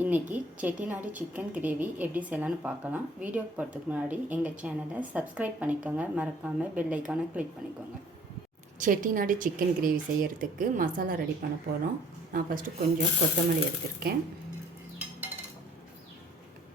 இன்றைக்கி Chettinad chicken gravy எப்படி செய்யலான்னு பார்க்கலாம். வீடியோ போகிறதுக்கு முன்னாடி எங்கள் சேனலை சப்ஸ்கிரைப் பண்ணிக்கோங்க, மறக்காமல் பெல் ஐக்கானை கிளிக் பண்ணிக்கோங்க. செட்டிநாடு சிக்கன் கிரேவி செய்கிறதுக்கு மசாலா ரெடி பண்ண போகிறோம். நான் ஃபஸ்ட்டு கொஞ்சம் கொத்தமல்லி எடுத்திருக்கேன்,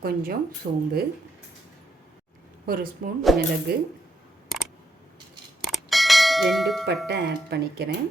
கொஞ்சம் சோம்பு, ஒரு ஸ்பூன் மிளகு, 2 பட்டை ஆட் பண்ணிக்கிறேன்,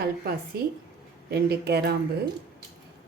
கல்பாசி, 2 கிராம்பு,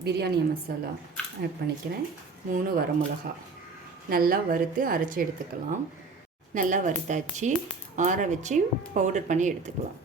பிரியாணி மசாலா ஆட் பண்ணிக்கிறேன், 3 வரமிளகா. நல்லா வறுத்து அரைச்சி எடுத்துக்கலாம். நல்லா வறுத்தாச்சு, ஆற வச்சு பவுடர் பண்ணி எடுத்துக்கலாம்.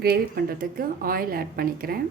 கிரேவி பண்ணுறதுக்கு ஆயில் ஆட் பண்ணிக்கிறேன்,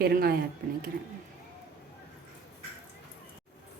பெருங்காயம் ஆட் பண்ணிக்கிறேன்,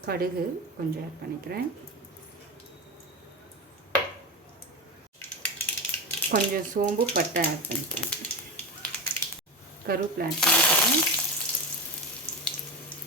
கடுகு கொஞ்சம் ஆட் பண்ணிக்கிறேன், கொஞ்சம் சோம்பு பட்டை ஆட் பண்ணிக்கிறேன், கருவேப்பிலை ஆட் பண்ணிக்கிறேன்,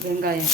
வெங்காயம்,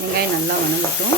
வெங்காயம் நல்லா வணங்கட்டும்.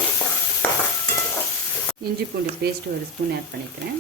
இஞ்சி பூண்டு பேஸ்ட் 1 ஸ்பூன் ஆட் பண்ணிக்கிறேன்,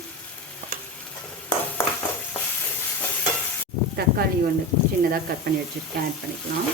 தக்காளி 1 சின்னதாக கட் பண்ணி வச்சுருக்கேன் ஆட் பண்ணிக்கலாம்.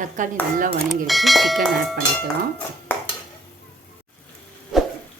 தக்காளி நல்லா வணங்கிடுச்சு, சிக்கன் ஆட் பண்ணிக்கலாம்.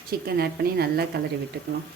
சிக்கன் ஆட் பண்ணி நல்லா கலரி விட்டுக்கலாம்.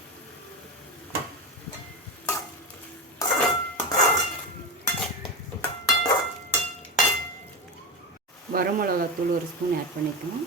வரமிளகாத்தூள் 1 ஸ்பூன் ஆட் பண்ணிக்கலாம்,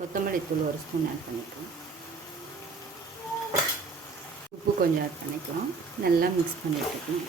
கொத்தமல்லி தூள் 1 ஸ்பூன் ஆட் பண்ணிக்கலாம், உப்பு கொஞ்சம் ஆட் பண்ணிக்கலாம். நல்லா மிக்ஸ் பண்ணி விட்டுக்கலாம்.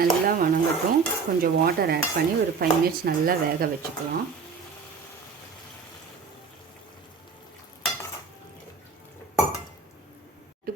நல்லா வணங்கட்டும். கொஞ்சம் வாட்டர் ஆட் பண்ணி ஒரு 5 மினிட்ஸ் நல்லா வேக வச்சுக்கலாம்.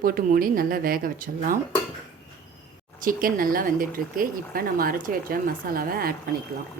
போட்டு மூடி நல்லா வேக வச்சிடலாம். சிக்கன் நல்லா வெந்துட்டுருக்கு. இப்போ நம்ம அரைச்சி வச்ச மசாலாவை ஆட் பண்ணிக்கலாம்.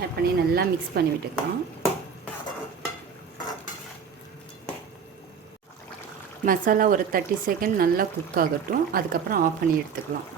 ஆட் பண்ணி நல்லா மிக்ஸ் பண்ணி விட்டுக்கலாம். மசாலா ஒரு 30 செகண்ட் நல்லா குக் ஆகட்டும், அதுக்கப்புறம் ஆஃப் பண்ணி எடுத்துக்கலாம்.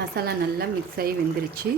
மசாலா நல்லா மிக்ஸ் ஆகி வெந்துருச்சு.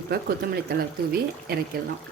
இப்போ கொத்தமல்லி தழை தூவி இறக்கிடலாம்.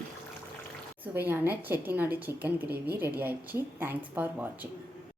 சுவையான செட்டிநாடு சிக்கன் கிரேவி ரெடி ஆயிடுச்சு. தேங்க்ஸ் ஃபார் வாட்சிங்.